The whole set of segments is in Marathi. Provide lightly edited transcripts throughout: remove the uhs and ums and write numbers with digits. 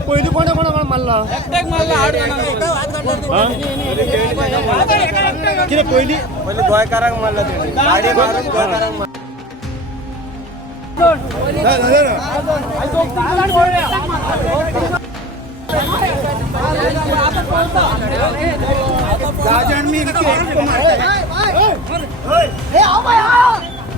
पहिली कोणा मारला पहिली गोयकारांक मारला गाडी मारून गोयकारांक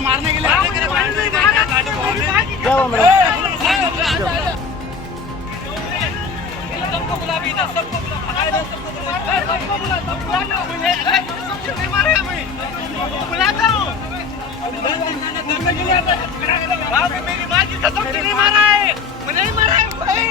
मारने के लिए सबको बुला भी था, सबको बुलाता हूँ। मेरी माँ की कसम से नहीं मारा है, मैं नहीं मारा है भाई।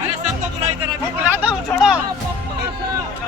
अरे सबको बुला इधर, मैं बुलाता हूँ, छोड़ो।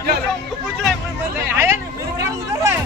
उनको पूछ रहे आया नहीं, मेरी गाड़ी उधर है।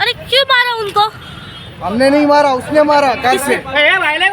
अरे क्यों मारा उनको? हमने नहीं मारा, उसने मारा कार से।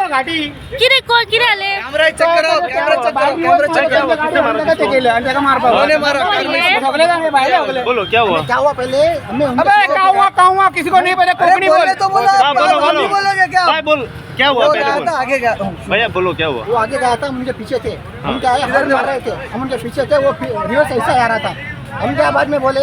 घाटी किरे कोण किरे आले? कॅमेरा चेक करा, कॅमेरा चेक करा, कॅमेरा चेक करा। उन्होंने मारा कार में। बोलो क्या हुआ? क्या हुआ पहले? अबे क्या हुआ? किसी को नहीं पता, कोकणी बोल। तो बोला, हम भी बोलोगे क्या? बोल क्या हुआ? वो गया था आगे गया। भैया बोलो क्या हुआ? वो आगे गया था, हम उनके पीछे थे। हम क्या है, हम मार रहे थे, हम उनके पीछे थे। वो रिवर्स ऐसा आ रहा था। हम क्या बाद में बोले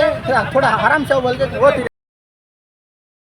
थोड़ा आराम से बोल के वो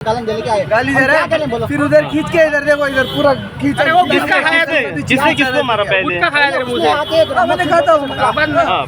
गाली दे रहा है। फिर उधर खींच के इधर देखो, इधर पूरा खींच। अरे वो किसका खाया थे? जिसने किसको मारा पहले? उसका खाया थे मुझे। मैंने कहा था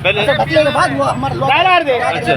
पहले के बाद वो हमारे लोग अच्छा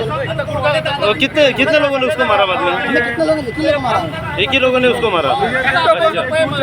कितने लोगों ने उसको मारा बाद में? कितने लोगों ने मारा? एक ही लोगों ने उसको मारा।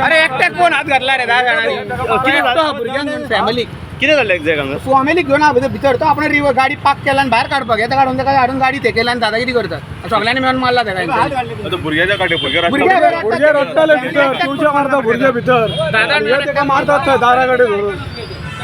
अरे एकट्याक कोण हात घातला रे दादा? फॅमिली किती झालं एक्झॅक्ट अंग? फॅमिली घेऊन भितर तो आपण रिव्हर गाडी पाक केला आणि बाहेर काढपाक येता काढून त्या काढून गाडी ते केला आणि दादागिरी करतात. सगळ्यांनी मिळून मारला त्या भुरग्याच्या काटे भुरग्या रट्टाले भितर तुझ्या मारता भुरग्या भितर दादा मारतात दाराकडे धरून.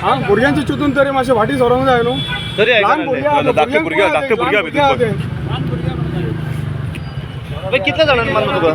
हा भुरग्यांची चुतून तरी माझ्या वाटी सोडून जाय नो तरी धाकटे भुरग्या किती जणांना मारलं तुला?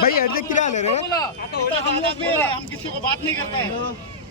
भाई अर्धे किती आले रे? हम किसी को बात नहीं करते हैं.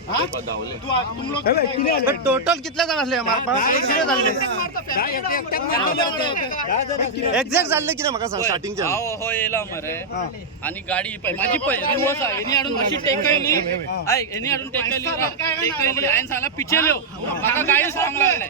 तुम लोग टोटल कितले जण असले एक्झॅक्ट झाले की ना मला सांग स्टार्टिंगच्या हो येला मरे आणि गाडी माझी रिवर्स आहे यांनी आडून अशी टेकली आहे यांनी आडून टेकली आयन साला पीछे लो माका गाडी सांग लागले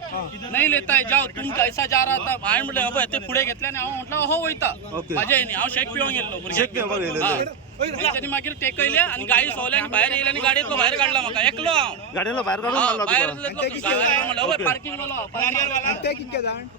नाही लेता है जाओ तुम कैसा जा रहा था आयन म्हटलं अबे ते पुढे घेतल्याने आव म्हटलं हो होईता माझ्या यांनी आव शेक पिऊन गेलो शेक पिऊन गेलो त्यांनी मागील टेकले आणि गाडी सोवल्या आणि बाहेर येईल आणि गाडीतलो बाहेर काढला मका एकलो गाडीला बाहेर काढून मारला बाहेर तुला पार्किंग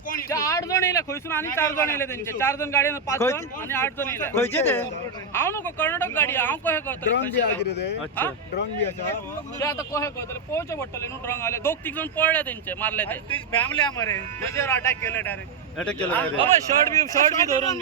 कोण 8 जण येले खैसून आणि 4 जण येले त्यांचे 4 जण गाडीने 5 जण आणि 8 जण येले खैचे ते हाव नको कर्नाटक गाडी हाव कोहे करतो ड्रोन भी आगे रे. अच्छा ड्रोन भी अच्छा. ते आता कोहे करतो पोहोचे बट्टले नु ड्रंग आले 2-3 जण पळले त्यांचे मारले ते फॅमिली आमरे त्याच्यावर अटॅक केलं डायरेक्ट अटॅक केला बाबा शर्ट बी धरून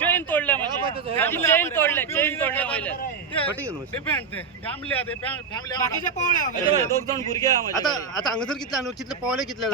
चेन तोडले म्हणजे चेन तोडले पहिले डिपेंड ते फॅमिली आहे फॅमिली बाकीचे पावले 2 जण गुरगे आहे आता आता अंगसर कितले आणू कितले पावले कितले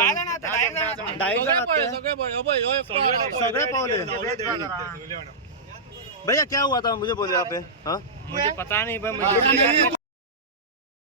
सगळे पावले भैया क्या हुआ था मुझे बोले आप हाँ मुझे पता नहीं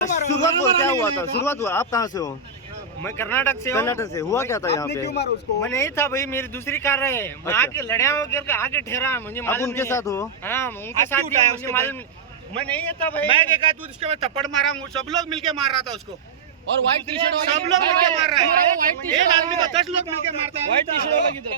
शुरुआत क्या हुआ था शुरुआत हुआ आप कहाँ से हो मैं कर्नाटक से हुआ क्या था यहाँ पे मैं नहीं था भाई मेरी दूसरी कार है मैं आके लड़िया वगैरह आगे ठहरा मुझे आप उनके साथ हो हाँ उनके साथ मुझे मालूम मैं नहीं था भाई मैं देखा तू उसके बाद थप्पड़ मारा सब लोग मिलके मार रहा था उसको और व्हाइट टी शर्ट सब लोग मिलके मार रहा है एक आदमी को 10 लोग मिलके मारता है व्हाइट टी शर्ट वाला किधर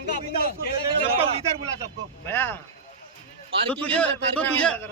सबको इधर बुला सबको भैया तो तुझे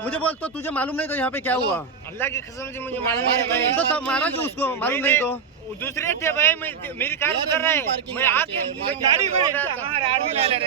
मुझे बोल तो तुझे मालूम नहीं था यहाँ पे क्या हुआ अल्लाह की कसम से मुझे मालूम नहीं तो सब मारा क्यों उसको मालूम नहीं तो दूसरे थे भाई मेरी कार उतर रहा है मैं आके गाड़ी में आर्मी ला रे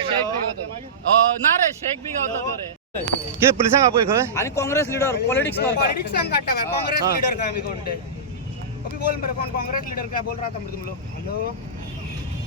ना रे शेख भी गावता तो रे किती पोलिसांक आपय खंय आणि काँग्रेस लीडर पॉलिटिक्स पॉलिटिक्स सांग काटता मैं कांग्रेस लीडर का मैं कोणते अभी बोल मेरे कौन कांग्रेस लीडर क्या बोल रहा था तुम लोग हेलो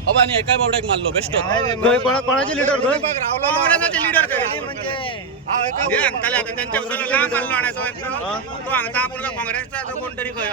अब आणि एकाय बावड्याक मारलो बेस्ट कोणाचे लीडर खंय काँग्रेसचे लीडर काय म्हणजे हे अंकल आता त्यांच्या विरोधात काम चाललो आणायचो तो अंगता आपण का काँग्रेसचा तो कोणतरी खय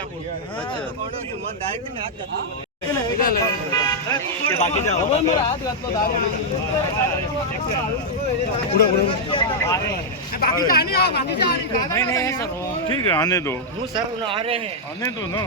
ठीक है आने दो सर आ रहे हैं आने दो ना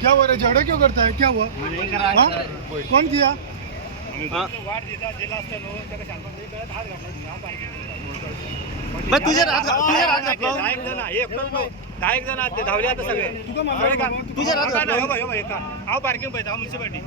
क्या हुआ रे झगड़ा क्यों करता है क्या हुआ हाँ? कौन किया तुझ्या रात दहा एक जण ते धावले आता सगळे तुझ्या रात आव पार्किंग पाहिजे आव म्युन्सिपालिटी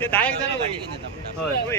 ते 10 एक जण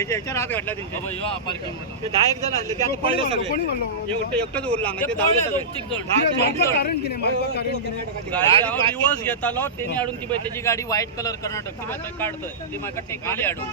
ह्याच्या रात घडला त्यांच्या बाबा यो पार्किंग ते 10 एक जण असले ते आता पडले सगळे कोणी म्हणलं एकटंच उरला ते धावले सगळे मारलं कारण की नाही मारलं कारण की नाही गाडी रिवर्स घेतालो तेनी आडून ती त्याची गाडी व्हाईट कलर कर्नाटक ती बाय काढतोय ती म्हाका टेकली आडून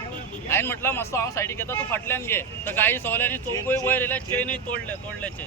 हायन म्हटलं मस्त हांव सायडीक घेता तू फाटल्यान घे तर गाडी सवल्यानी चौकय वयर येयले चेनय तोडल्याचे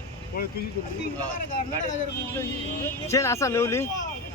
चेन असा मेवली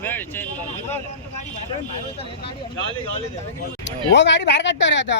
मेळ चेन वो गाडी बाहेर काढतो रे आता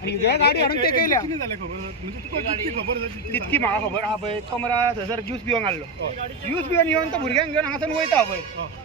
आणि हे गाडी हाडून ते केल्या किती झालं खबर म्हणजे तुका किती खबर झाली तितकी म्हाका खबर हा पळय तो मरा थंयसर ज्यूस पिवंक आसलो ज्यूस पिवन येवन तो भुरग्यांक घेवन हांगासान वयता पळय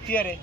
ती रे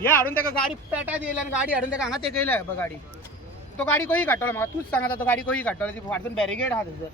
हे हाडून ताका गाडी पेटात येयली आनी गाडी हाडून ताका हांगा तेकयल्या पळय गाडी तो गाडी खंय काडटलो म्हाका तूच सांग आतां तो गाडी खंय काडटलो ती फाटसून बॅरिकेड आहा थंयसर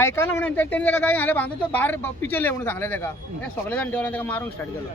ऐकना म्हणून तेणी ताका गाडी हांगा बांदून तो भायर पिचयले म्हणून सांगलें ताका हे सगळे जाण देवले ताका मारूंक स्टार्ट केलो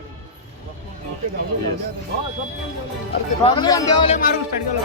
सगळे जाण देवले मारूंक स्टार्ट केलो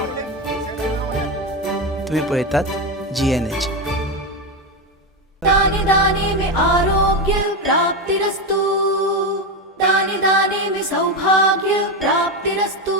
तुम्ही पळयतात GNH. दाने दाने में आरोग्य प्राप्तिरस्तु दाने दाने में सौभाग्य प्राप्तिरस्तु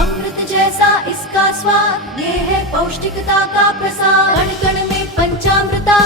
अमृत जैसा इसका स्वाद ये है पौष्टिकता का प्रसाद कण कण में पंचामृता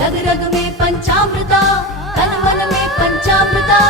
रग रग में पंचामृता तन मन में पंचामृता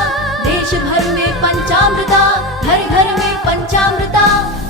देश भर में पंचामृता घर घर में पंचामृता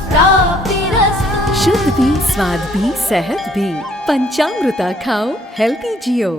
प्राप्तिरस्तु शुद्ध भी स्वाद भी सेहत भी पंचामृता खाओ हेल्दी जियो।